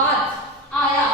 बाद आया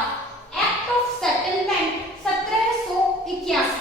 act of settlement 1781।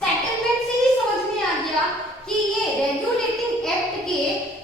Settlement से ही समझ में आ गया कि ये रेगुलेटिंग एक्ट के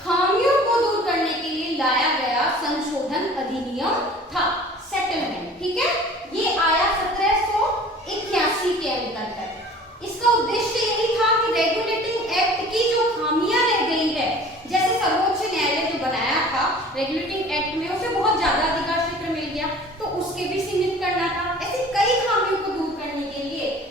खामियों को दूर करने के लिए लाया गया संशोधन अधिनियम था, सेटलमेंट। ठीक है, ये आया 1781 के अंतर्गत। इसका उद्देश्य यही था कि रेगुलेटिंग एक्ट की जो खामियां रह गई है, जैसे सर्वोच्च न्यायालय जो बनाया था रेगुलेटिंग एक्ट में, उसे बहुत ज्यादा अधिकार क्षेत्र मिल गया, तो उसके भी सीमित करना था। ऐसी कई खामियों को दूर करने के लिए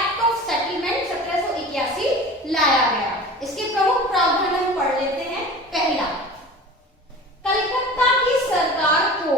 एक्ट ऑफ सेटलमेंट 1781 लाया गया। इसके प्रमुख प्रावधान हम पढ़ लेते हैं। पहला, कलकत्ता की सरकार को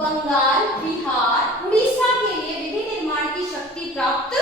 बंगाल, बिहार, उड़ीसा के लिए विधि निर्माण की शक्ति प्राप्त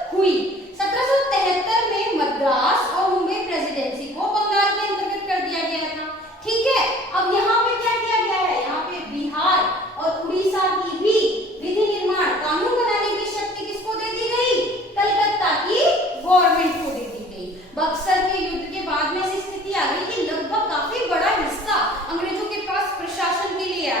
हुई। 1773 में मद्रास और मुंबई प्रेसिडेंसी को बंगाल के अंतर्गत कर दिया गया था। ठीक है, अब यहाँ पे क्या किया गया है, यहाँ पे बिहार और उड़ीसा की भी विधि निर्माण कानून बनाने की शक्ति किसको दे दी गई, कलकत्ता की गवर्नमेंट को दे दी गई। बक्सर के युद्ध के बाद में ऐसी स्थिति आ गई कि लगभग काफी बड़ा हिस्सा अंग्रेजों के पास प्रशासन के लिए आ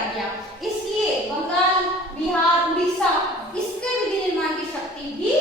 गया, इसलिए बंगाल, बिहार, उड़ीसा इसके विधि निर्माण की शक्ति भी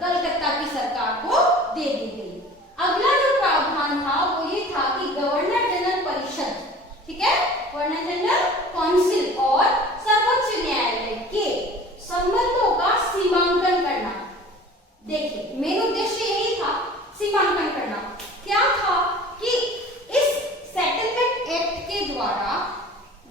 कलकत्ता की सरकार को दे दी गई। अगला जो प्रावधान था वो ये था कि गवर्नर जनरल परिषद, ठीक है, गवर्नर जनरल काउंसिल और सर्वोच्च न्यायालय के संबंधों का सीमांकन करना। देखिए, मेन उद्देश्य यही था, सीमांकन करना। क्या था कि इस सेटलमेंट एक्ट के द्वारा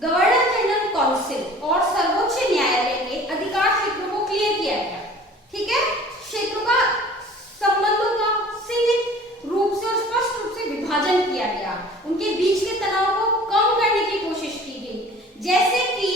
गवर्नर जनरल काउंसिल और सर्वोच्च न्यायालय के अधिकार क्षेत्रों को क्लियर किया गया। ठीक है, क्षेत्रों का संबंधों का सीमित रूप से और स्पष्ट रूप से विभाजन किया गया, उनके बीच के तनाव को कम करने की कोशिश की गई। जैसे कि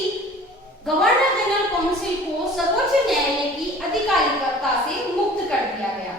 गवर्नर जनरल काउंसिल को सर्वोच्च न्यायालय की अधिकारिकता से मुक्त कर दिया गया।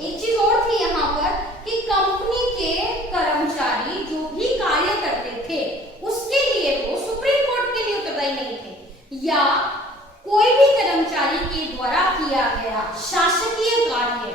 एक चीज और थी यहाँ पर कि कंपनी के कर्मचारी जो भी कार्य करते थे उसके लिए वो सुप्रीम कोर्ट के लिए उत्तरदायी नहीं थे, या कोई भी कर्मचारी के द्वारा किया गया शासकीय कार्य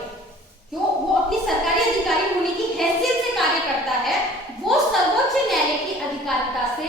जो वो अपनी सरकारी अधिकारी होने की हैसियत से कार्य करता है, वो सर्वोच्च न्यायालय की अधिकारिता से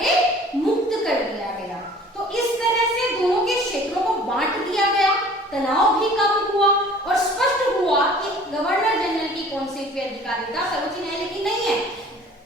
मुक्त कर दिया गया। तो इस तरह से दोनों के क्षेत्रों को बांट दिया गया, तनाव भी कम हुआ और स्पष्ट हुआ कि गवर्नर जनरल की काउंसिल की अधिकारिता सर्वोच्च न्यायालय की नहीं है।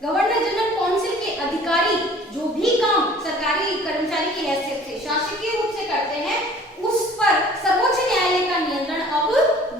गवर्नर जनरल काउंसिल के अधिकारी जो भी काम सरकारी कर्मचारी की हैसियत से शासकीय रूप से करते हैं, उस पर सर्वोच्च न्यायालय का नियंत्रण अब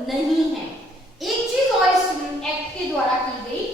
नहीं है। एक चीज और इस एक्ट के द्वारा की गई,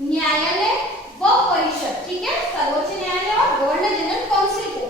न्यायालय व परिषद, ठीक है, सर्वोच्च न्यायालय और गवर्नर जनरल काउंसिल को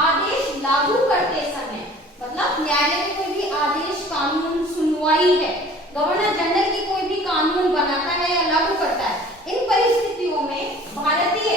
आदेश लागू करते समय, मतलब न्यायालय के कोई भी आदेश, कानून, सुनवाई है, गवर्नर जनरल की कोई भी कानून बनाता है या लागू करता है, इन परिस्थितियों में भारतीय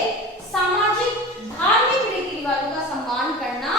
सामाजिक धार्मिक रीति रिवाजों का सम्मान करना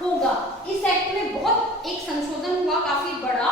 होगा। इस एक्ट में बहुत एक संशोधन हुआ काफी बड़ा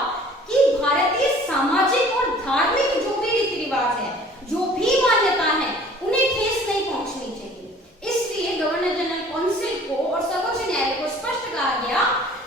कि भारतीय सामाजिक और धार्मिक जो भी रीति रिवाज है, जो भी मान्यता है, उन्हें ठेस नहीं पहुंचनी चाहिए। इसलिए गवर्नर जनरल काउंसिल को और सर्वोच्च न्यायालय को स्पष्ट कहा गया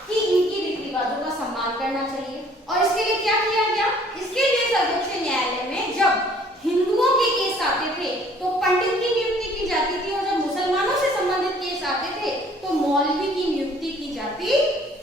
कि इनकी रीति रिवाजों का सम्मान करना चाहिए। और इसके लिए क्या किया गया, इसके लिए सर्वोच्च न्यायालय में जब हिंदुओं के केस आते थे तो पंडित की नियुक्ति की जाती थी, और जब मुसलमानों से संबंधित केस आते थे तो मौलवी की नियुक्ति की जाती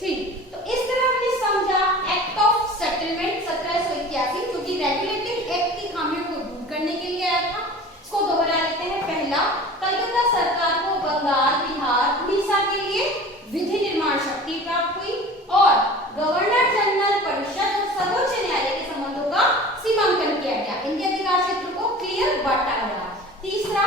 थी। तो इस तरह हमने समझा एक्ट ऑफ सेटलमेंट 1781, जो कि रेगुलेटिंग एक्ट की खामियों को दूर करने के लिए आया था। इसको दोहरा लेते हैं। पहला, कलकत्ता सरकार को बंगाल, बिहार, उड़ीसा के लिए विधि निर्माण शक्ति प्राप्त हुई और गवर्नर जनरल परिषद और सर्वोच्च न्यायालय के संबंधों का सीमांकन किया गया, इनके अधिकार क्षेत्र को क्लियर बांटा गया। तीसरा,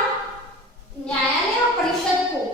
न्यायालय और परिषद को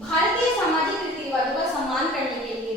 भारतीय सामाजिक रीति रिवाजों का सम्मान करने के लिए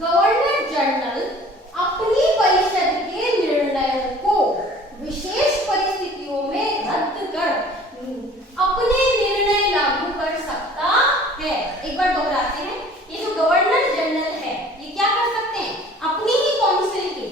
गवर्नर जनरल अपनी परिषद के निर्णयों को विशेष परिस्थितियों में रद्द कर अपने निर्णय लागू कर सकता है। एक बार दोहराते हैं, ये जो गवर्नर जनरल है ये क्या कर सकते हैं, अपनी ही काउंसिल के,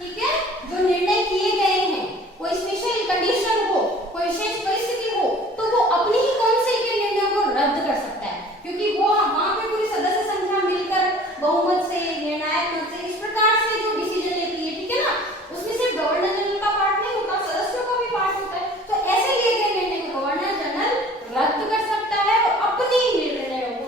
ठीक है, जो निर्णय किए गए हैं, कोई स्पेशल कंडीशन हो, कोई विशेष परिस्थिति हो, तो वो अपनी ही काउंसिल के निर्णयों को रद्द कर सकता है, क्योंकि वो वहां पे पूरी सदस्य संख्या मिलकर बहुमत से, निर्णायक मत से, इस प्रकार से जो डिसीजन लेती है, ठीक है ना, उसमें सिर्फ गवर्नर जनरल का पार्ट नहीं होता, सदस्यों का भी पार्ट होता है। तो ऐसे लिए गए निर्णय को गवर्नर जनरल रद्द कर सकता है और अपने निर्णयों को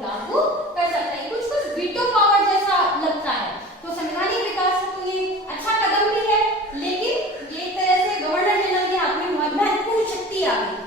लागू कर सकता है। कुछ कुछ वीटो पावर जैसा लगता है, तो संवैधानिक विकास तो ये अच्छा कदम भी है, लेकिन ये तरह से गवर्नर जनरल के हाथ में महत्वपूर्ण शक्ति आ गई।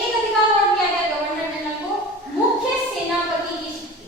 एक अधिकार और दिया गया गवर्नर जनरल को, मुख्य सेनापति की शक्ति।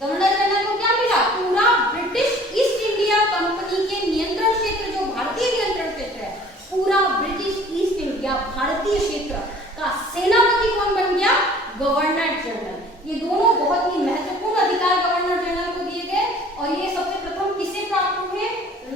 गवर्नर जनरल को क्या मिला, पूरा ब्रिटिश ईस्ट इंडिया कंपनी के नियंत्रण क्षेत्र, जो भारतीय नियंत्रण क्षेत्र है, पूरा ब्रिटिश ईस्ट इंडिया भारतीय क्षेत्र का सेनापति कौन बन गया, गवर्नर जनरल। ये दोनों बहुत ही महत्वपूर्ण अधिकार गवर्नर जनरल को दिए गए और ये सबसे प्रथम किसे प्राप्त हुए,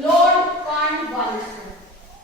लॉर्ड कॉर्नवालिस को।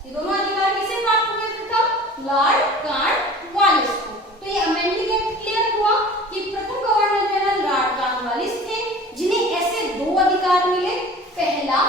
ये दोनों अधिकार किसे प्राप्त हुए प्रथम, लॉर्ड कॉर्नवालिस को। तो ये अमेंडमेंट एक्ट क्लियर हुआ कि प्रथम गवर्नर जनरल लॉर्ड कॉर्नवालिस थे, जिन्हें ऐसे दो अधिकार मिले, पहला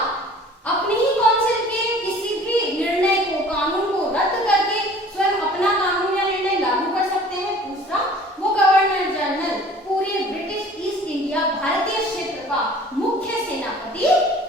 अपनी ही काउंसिल के किसी भी निर्णय को, कानून को रद्द करके स्वयं अपना कानून या निर्णय लागू कर सकते हैं, दूसरा वो गवर्नर जनरल पूरे ब्रिटिश ईस्ट इंडिया भारतीय क्षेत्र का मुख्य सेनापति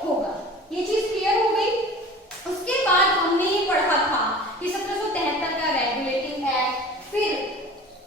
होगा। ये चीज क्लियर हो गई। उसके बाद हमने ये पढ़ा था कि 1773 का रेगुलेटिंग एक्ट, फिर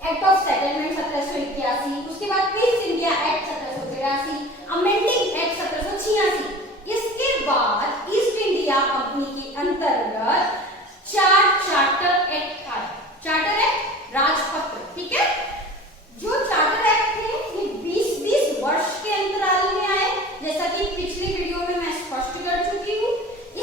एक्ट ऑफ सेटलमेंट 1781, उसके बाद east India act 1783, amending act 1786। इसके बाद ईस्ट इंडिया कंपनी के अंतर्गत 4 चार्टर एक्ट आए। चार्टर एक्ट, राजपत्र, ठीक है। जो चार्टर एक्ट थे ये 20-20 वर्ष के अंतराल में आए, जैसा कि पिछली वीडियो में मैं स्पष्ट कर चुकी हूँ।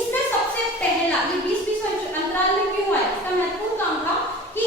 इसमें सबसे पहला ये 20-20 अंतराल में क्यों आया, इसका महत्वपूर्ण काम था कि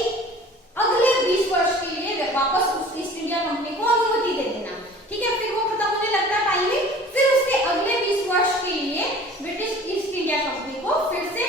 अगले 20 वर्ष के लिए वापस उस ईस्ट इंडिया कंपनी को अनुमति दे देना, ठीक है। फिर वो खत्म होने लगता टाइम में, फिर उसके अगले 20 वर्ष के लिए ब्रिटिश ईस्ट इंडिया कंपनी को फिर से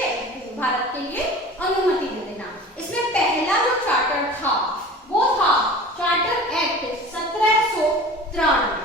भारत के लिए अनुमति दे देना। इसमें पहला जो चार्टर था वो था चार्टर एक्ट 1793।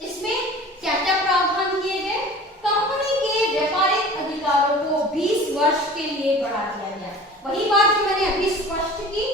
इसमें क्या क्या प्रावधान किए गए, कंपनी के व्यापारिक अधिकारों को 20 वर्ष के लिए बढ़ा दिया गया। वही बात जो मैंने अभी स्पष्ट की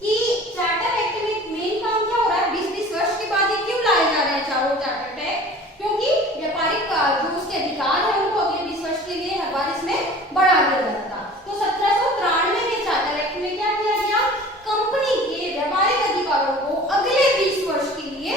कि चार्टर एक्ट में मेन काम क्या हो रहा है, 20-20 वर्ष के बाद ये क्यों लाए जा रहे हैं चारों चार्टर एक्ट, क्योंकि व्यापारिक जो उसके अधिकार है उनको अगले 20 वर्ष के लिए हर बार इसमें बढ़ा दिया जाता। तो 1793 के चार्टर एक्ट में क्या किया गया, कंपनी के व्यापारिक अधिकारों को अगले 20 वर्ष के लिए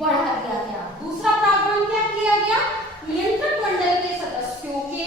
बढ़ा दिया गया। दूसरा प्रावधान क्या किया गया, नियंत्रण मंडल के सदस्यों के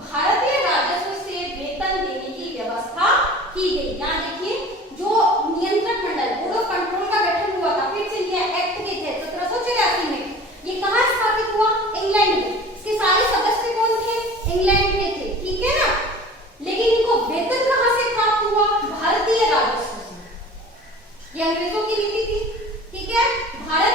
भारतीय राजस्व से वेतन देने की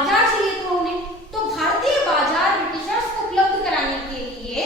बाजार चाहिए था उन्हें, तो भारतीय बाजार ब्रिटिशर्स को उपलब्ध कराने के लिए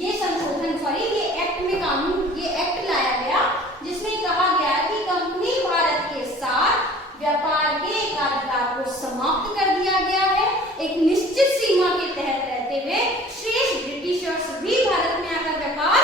ये संशोधन ये एक्ट में कानून, ये एक्ट लाया गया जिसमें कहा गया कि कंपनी भारत के साथ व्यापार के एकाधिकार को समाप्त कर दिया गया है। एक निश्चित सीमा के तहत रहते हुए शेष ब्रिटिशर्स भी भारत में आकर व्यापार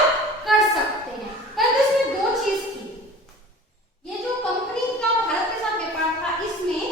कर सकते हैं। पर इसमें दो चीज थी, ये जो कंपनी का भारत के साथ व्यापार था, इसमें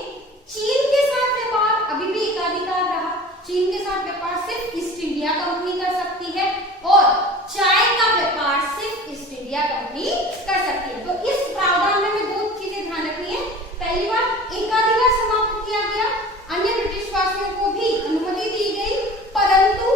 चीन के साथ व्यापार अभी भी एकाधिकार रहा। चीन के साथ व्यापार सिर्फ ईस्ट इंडिया कंपनी कर सकती है और चाय का व्यापार सिर्फ ईस्ट इंडिया कंपनी कर सकती है। तो इस प्रावधान में दो चीजें ध्यान रखनी है। पहली बात, एकाधिकार समाप्त किया गया, अन्य ब्रिटिश वासियों को भी अनुमति दी गई, परंतु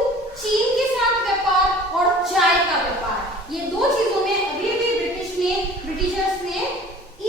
चीन के साथ व्यापार और चाय का व्यापार, ये दो चीजों में अभी भी ब्रिटिशर्स ने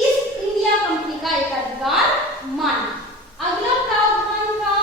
ईस्ट इंडिया कंपनी का एकाधिकार माना। अगला प्रावधान था,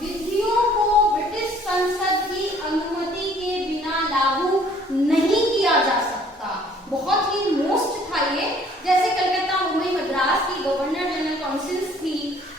विधियों को ब्रिटिश संसद की अनुमति के बिना लागू नहीं किया जा सकता। बहुत ही मोस्ट था ये। जैसे कलकत्ता, मुंबई, मद्रास की गवर्नर जनरल काउंसिल्स थी,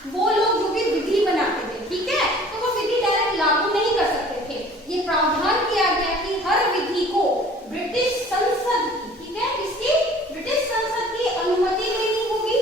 वो लोग जो भी विधि बनाते थे, ठीक है, तो वो विधि डायरेक्ट लागू नहीं कर सकते थे। ये प्रावधान किया गया कि हर विधि को ब्रिटिश संसद की, ठीक है, इसकी ब्रिटिश संसद की अनुमति लेनी होगी।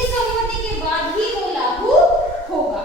इस अनुमति के बाद ही वो लागू होगा।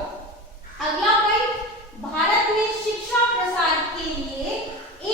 अगला पॉइंट, भारत में शिक्षा प्रसार के लिए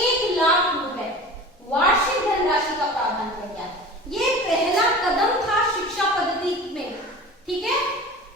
1 लाख रुपए वार्षिक धनराशि का प्रावधान किया गया। ये पहला कदम था शिक्षा पद्धति में, ठीक है।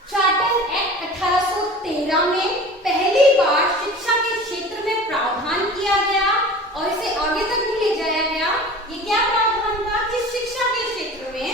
चार्टर एक्ट 1813 में पहली बार शिक्षा के क्षेत्र में प्रावधान किया गया और इसे आगे तक भी ले जाया गया। ये क्या प्रावधान था कि शिक्षा के क्षेत्र में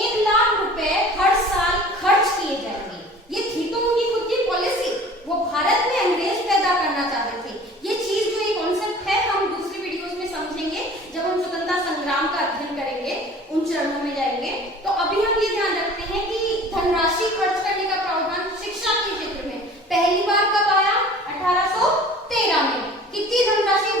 1 लाख रुपए हर साल खर्च किए जाएंगे। ये थी तो उनकी खुद की पॉलिसी, वो भारत में अंग्रेज पैदा करना चाहते थे। ये चीज जो ये कॉन्सेप्ट है, हम दूसरी वीडियोस में समझेंगे जब हम स्वतंत्रता संग्राम का अध्ययन करेंगे, उन चरणों में जाएंगे। तो अभी हम ये ध्यान रखते हैं कि धनराशि खर्च करने का प्रावधान शिक्षा के क्षेत्र में पहली बार कब आया? 1813 में। कितनी धनराशि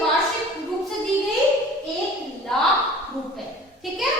वार्षिक रूप से दी गई? 1 लाख रुपए, ठीक है।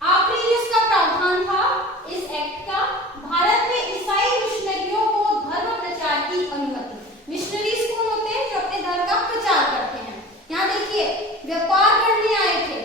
आखिरी इसका प्रावधान था इस एक्ट का, भारत में ईसाई मिशनरियों को धर्म प्रचार की अनुमति। मिशनरीज कौन होते हैं? जो अपने धर्म का प्रचार करते हैं। यहाँ देखिए, व्यापार करने आए थे,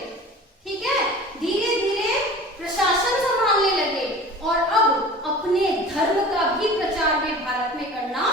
ठीक है, धीरे धीरे प्रशासन संभालने लगे और अब अपने धर्म का भी प्रचार वे भारत में करना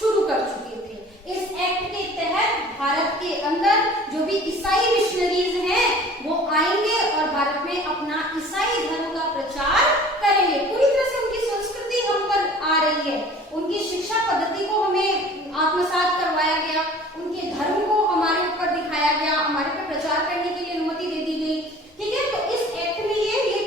शुरू कर चुके थे। इस एक्ट के तहत भारत के अंदर जो भी ईसाई मिशनरीज हैं वो आएंगे और भारत में अपना ईसाई धर्म का प्रचार करेंगे। पूरी तरह से उनकी संस्कृति हम पर आ रही है, उनकी शिक्षा पद्धति को हमें आत्मसात करवाया गया, उनके धर्म को हमारे ऊपर दिखाया गया, हमारे पे प्रचार करने के लिए अनुमति दे दी गई, ठीक है। तो इस एक्ट में ये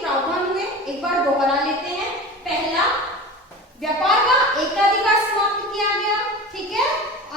प्रावधान हुए, एक बार दोहरा लेते हैं। पहला, व्यापार का एकाधिकार समाप्त किया गया, ठीक है,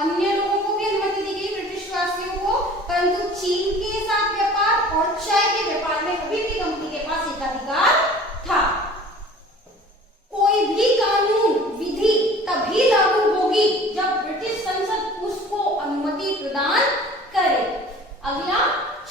अन्य लोगों को भी अनुमति दी गई, ब्रिटिश वासियों को, परंतु चीन के साथ व्यापार और चाय के व्यापार में अभी भी कंपनी के पास एकाधिकार था। कोई भी कानून विधि तभी लागू होगी जब ब्रिटिश संसद उसको अनुमति प्रदान करे। अगला,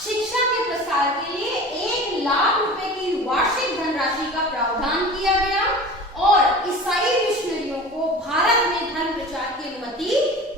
शिक्षा के प्रसार के लिए 1 लाख रुपए की वार्षिक धनराशि का प्रावधान किया गया और ईसाई मिशनरियों को भारत में धर्म प्रचार की अनुमति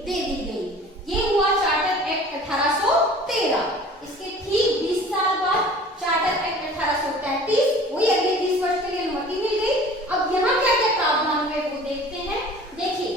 दे दी गई। ये हुआ चार्टर एक्ट 1813। इसके ठीक 20 साल बाद चार्टर एक्ट 1833, वही अगले 20 वर्ष के लिए अनुमति मिल गई। अब यहाँ क्या क्या प्रावधान हुए वो देखते हैं। देखिए,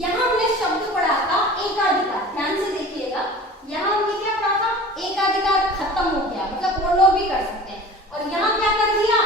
यहाँ हमने शब्द पढ़ा था एकाधिकार, ध्यान से देखिएगा। यहाँ हमने क्या पढ़ा था? एकाधिकार खत्म हो गया, मतलब वो लोग भी कर सकते हैं। और यहाँ क्या कर दिया?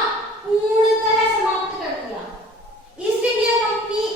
पूर्णतः समाप्त कर दिया। ईस्ट इंडिया कंपनी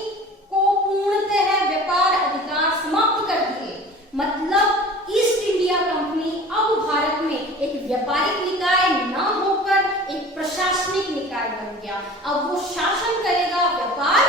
को पूर्णतः व्यापार अधिकार समाप्त कर दिए। मतलब ईस्ट इंडिया कंपनी अब भारत में एक व्यापारिक निकाय न होकर एक प्रशासनिक निकाय बन गया। अब वो शासन करेगा, व्यापार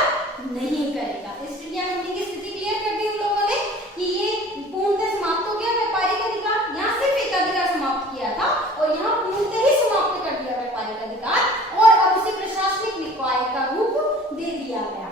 नहीं करेगा। ईस्ट इंडिया कंपनी की स्थिति क्लियर कर दी उन लोगों ने कि ये पूर्णतः समाप्त हो गया व्यापारिक अधिकार। यहाँ सिर्फ एकाधिकार समाप्त किया था और यहाँ पूर्णतः ही समाप्त कर दिया व्यापारिक अधिकार और अब उसे प्रशासनिक निकाय का रूप दे दिया गया।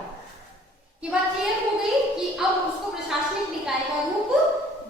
ये बात क्लियर हो गई कि अब उसको प्रशासनिक निकाय का रूप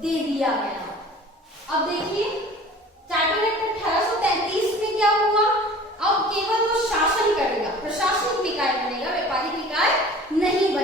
दे दिया गया। अब देखिए, चार्टर एक्ट 1833 में क्या हुआ? अब केवल वो शासन करेगा, प्रशासनिक निकाय बनेगा, व्यापारिक निकाय नहीं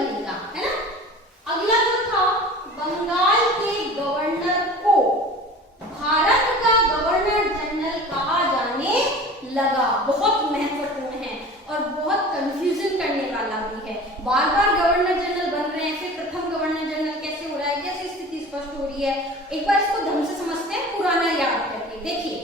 बार बार गवर्नर जनरल बन रहे हैं, फिर प्रथम गवर्नर जनरल कैसे हो रहा है, कैसे स्थिति स्पष्ट हो रही है, एक बार इसको ढंग से समझते हैं पुराना याद करके। देखिए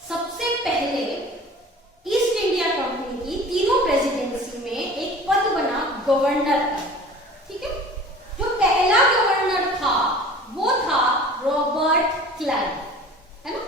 सबसे पहले ईस्ट इंडिया कंपनी की तीनों प्रेसिडेंसी में एक पद बना गवर्नर का, ठीक है। जो पहला गवर्नर था वो था रॉबर्ट क्लाइव, है ना।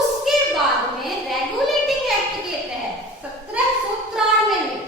उसके बाद में रेगुलेटिंग एक्ट के तहत 1793 में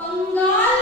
बंगाल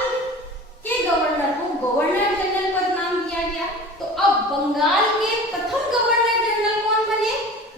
के गवर्नर को गवर्नर जनरल पद नाम दिया गया। तो अब बंगाल के प्रथम गवर्नर जनरल कौन बने?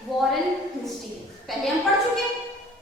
Warren Hastings. पहले हम पढ़ चुके,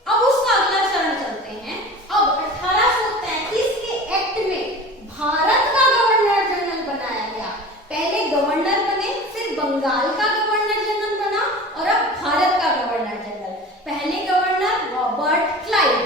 अब उसका अगला चरण चलते हैं। अब 1833 के एक्ट में भारत का गवर्नर जनरल बनाया गया। पहले गवर्नर बने, फिर बंगाल का गवर्नर जनरल बना और अब भारत का गवर्नर जनरल। पहले गवर्नर रॉबर्ट क्लाइव,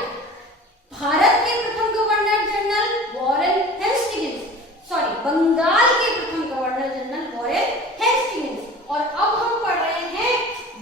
भारत के प्रथम governor general Warren Hastings, sorry Bengal के प्रथम गवर्नर जनरल वॉरेन हेस्टिंग्स। और अब हम पढ़ रहे हैं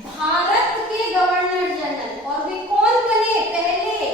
भारत के गवर्नर जनरल, और वे कौन बने? पहले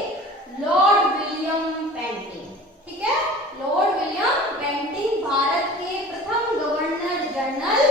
लॉर्ड विलियम बेंटिंग, ठीक है। लॉर्ड विलियम बेंटिंग भारत के प्रथम गवर्नर जनरल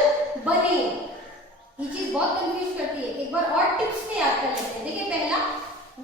बने। ये चीज बहुत कंफ्यूज करती है, एक बार और टिप्स से याद कर लेते हैं। देखिए पहला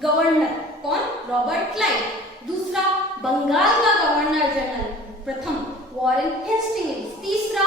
गवर्नर कौन? Robert Clive. दूसरा बंगाल का गवर्नर जनरल प्रथम वॉरेन हेस्टिंग्स। तीसरा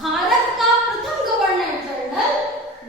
भारत का प्रथम governor general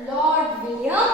lord William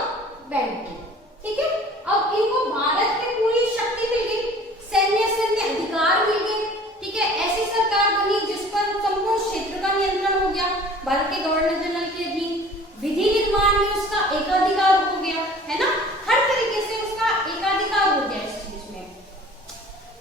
Bentinck, ठीक है। अब इनको भारत में पूरी शक्ति मिल गई, सैन्य अधिकार मिल गए, ठीक है। ऐसी सरकार बनी जिस पर संपूर्ण क्षेत्र का नियंत्रण हो गया भारत के गवर्नर जनरल के अधीन। विधि निर्माण में उसका एकाधिकार हो गया, है ना। हर तरीके से उसका एकाधिकार हो गया इस चीज में।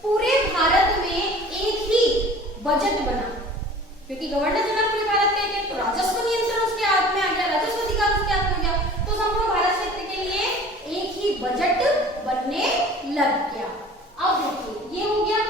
पूरे भारत में एक ही बजट बना, क्योंकि गवर्नर जनरल पूरे भारत का एक, तो राजस्व नियंत्रण उसके हाथ में आ गया, राजस्व अधिकार उसके हाथ में आ गया, तो संपूर्ण भारत क्षेत्र के लिए एक ही बजट बनने लग गया। अब देखिए ये हो गया।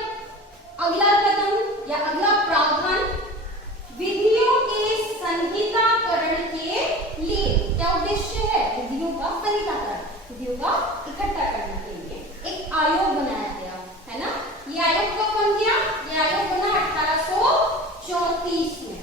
अगला कदम या अगला प्रावधान, विधियों के संहिताकरण के लिए क्या उद्देश्य है? विधियों का संहिताकरण, विधियों का इकट्ठा करने के लिए एक आयोग बनाया गया, है ना। ये आयोग कब बन गया? ये आयोग बना 1834 में।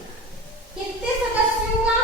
कितने सदस्यों का?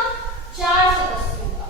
4 सदस्यों का।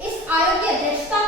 इस आयोग की अध्यक्षता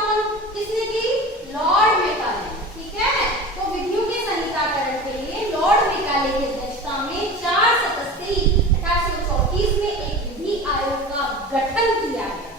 किसने की? लॉर्ड मेकाले, ठीक है। तो विधियों के संहिताकरण के लिए लॉर्ड मेकाले की अध्यक्षता में 4 सदस्यीय 1834 में एक विधि आयोग का गठन किया गया,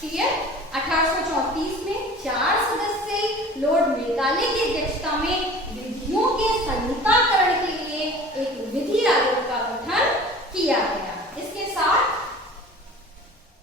ठीक है। 1834 में 4 सदस्यीय लॉर्ड मेकाले की अध्यक्षता में विधियों के संहिताकरण के लिए एक विधि आयोग का गठन किया गया। इसके साथ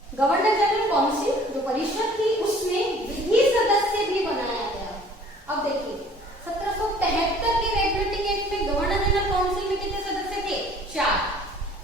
गवर्नर जनरल काउंसिल जो परिषद थी उसमें विधि सदस्य भी बनाया गया। अब देखिए 1773 के रेगुलेटिंग एक्ट में गवर्नर जनरल काउंसिल में कितने सदस्य थे? 4।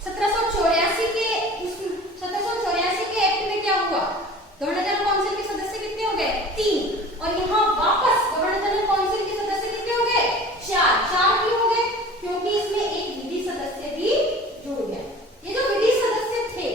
1784 के एक्ट में क्या हुआ? गवर्नर जनरल काउंसिल के सदस्य कितने हो गए? 3। और यहाँ वापस गवर्नर जनरल काउंसिल के सदस्य कितने हो गए? 4। 4 क्यों हो गए? क्योंकि इसमें एक विधि सदस्य भी जुड़ गया। ये जो विधि सदस्य थे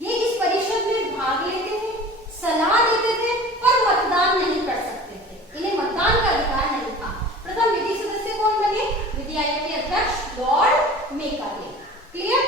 ये इस परिषद में भाग लेते थे, सलाह देते थे, पर मतदान नहीं कर सकते थे, इन्हें मतदान का अधिकार नहीं था। प्रथम विधि सदस्य कौन बने? विधि आयोग के अध्यक्ष लॉर्ड मेकाले। क्लियर?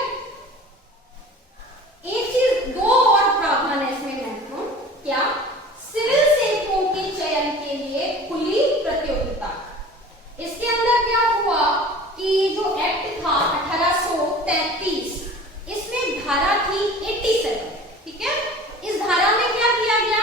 एक चीज, 2 और प्रावधान है इसमें महत्वपूर्ण। क्या? सिविल सेवकों के चयन के लिए खुली प्रतियोगिता। इसके अंदर क्या हुआ कि जो एक्ट था 1833, इसमें धारा थी 87, ठीक है। इस धारा में क्या किया गया?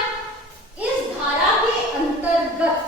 इस धारा के अंतर्गत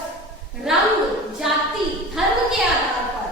रंग, जाति, धर्म के आधार पर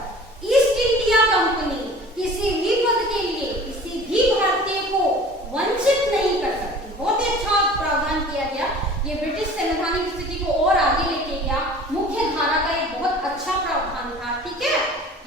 ईस्ट इंडिया कंपनी किसी भी पद के लिए किसी भी भारतीय को वंचित नहीं कर सकती। बहुत ही अच्छा प्रावधान किया गया। ये ब्रिटिश संवैधानिक स्थिति को और आगे लेके गया। मुख्य धारा का एक बहुत अच्छा प्रावधान था, ठीक है,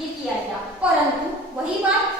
ये किया गया। परंतु वही बात,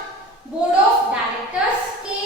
बोर्ड ऑफ डायरेक्टर्स के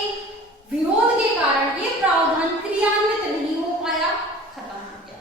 विरोध के कारण ये प्रावधान क्रियान्वित नहीं हो पाया, खत्म हो गया।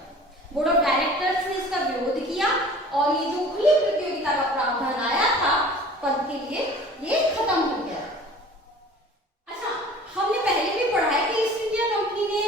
बोर्ड ऑफ डायरेक्टर्स ने इसका विरोध किया और ये जो खुली प्रतियोगिता का प्रावधान आया था पद के लिए, ये खत्म हो गया। अच्छा, हमने पहले भी पढ़ा है कि ईस्ट इंडिया कंपनी ने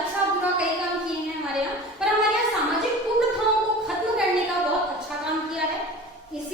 अच्छा बुरा कई काम किए हैं हमारे यहाँ, पर हमारे यहाँ सामाजिक कुप्रथाओं को खत्म करने का बहुत अच्छा काम किया है। इस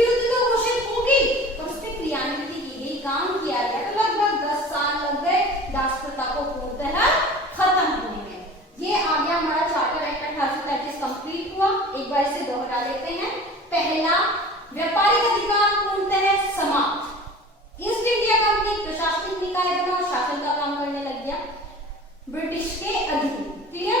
ब्रिटिश के अधीन। क्लियर?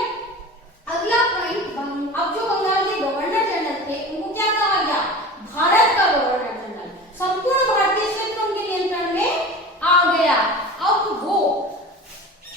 अगला पॉइंट, अब जो बंगाल के गवर्नर जनरल थे उनको क्या कहा गया? भारत का गवर्नर जनरल। संपूर्ण भारतीय क्षेत्र उनके नियंत्रण में आ गया। अब वो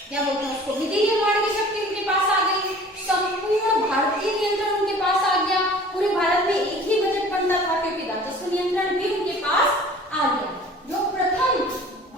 क्या बोलते हैं उसको, विधि निर्माण की शक्ति उनके पास आ गई, संपूर्ण भारतीय नियंत्रण उनके पास आ गया। पूरे भारत में एक ही बजट बनता था क्योंकि राजस्व नियंत्रण भी उनके पास आ गया। जो प्रथम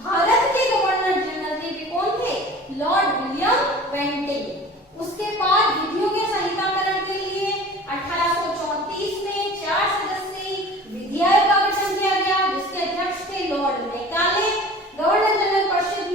भारत के गवर्नर जनरल थे वे कौन थे? Lord William Bentinck. उसके बाद विधियों के संहिताकरण के लिए 1834 में 4 सदस्यीय विधि आयोग का गठन किया गया, जिसके अध्यक्ष थे लॉर्ड मैकाले। गवर्नर जनरल परिषद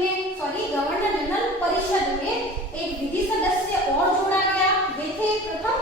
में एक विधि सदस्य और जोड़ा गया। वे थे प्रथम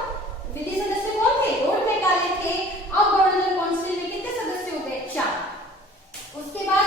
विधि सदस्य कौन थे? लॉर्ड मैकाले थे। अब गवर्नर काउंसिल में कितने सदस्य हो गए? 4। उसके बाद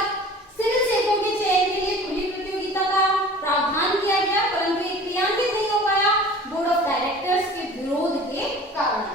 सिविल सेवकों के चयन के लिए खुली प्रतियोगिता का प्रावधान किया गया, परंतु ये क्रियान्वित नहीं हो पाया बोर्ड ऑफ डायरेक्टर्स के विरोध के कारण।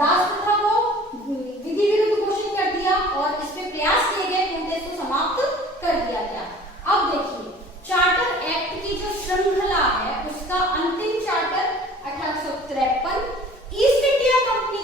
दास प्रथा को विधि विरुद्ध घोषित कर दिया और इसमें प्रयास किए गए पूर्णतः इसको समाप्त कर दिया गया। अब देखिए चार्टर एक्ट की जो श्रृंखला है उसका अंतिम चार्टर 1853 ईस्ट इंडिया कंपनी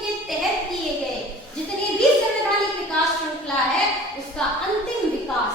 के तहत किए गए जितने भी संवैधानिक विकास श्रृंखला है उसका अंतिम विकास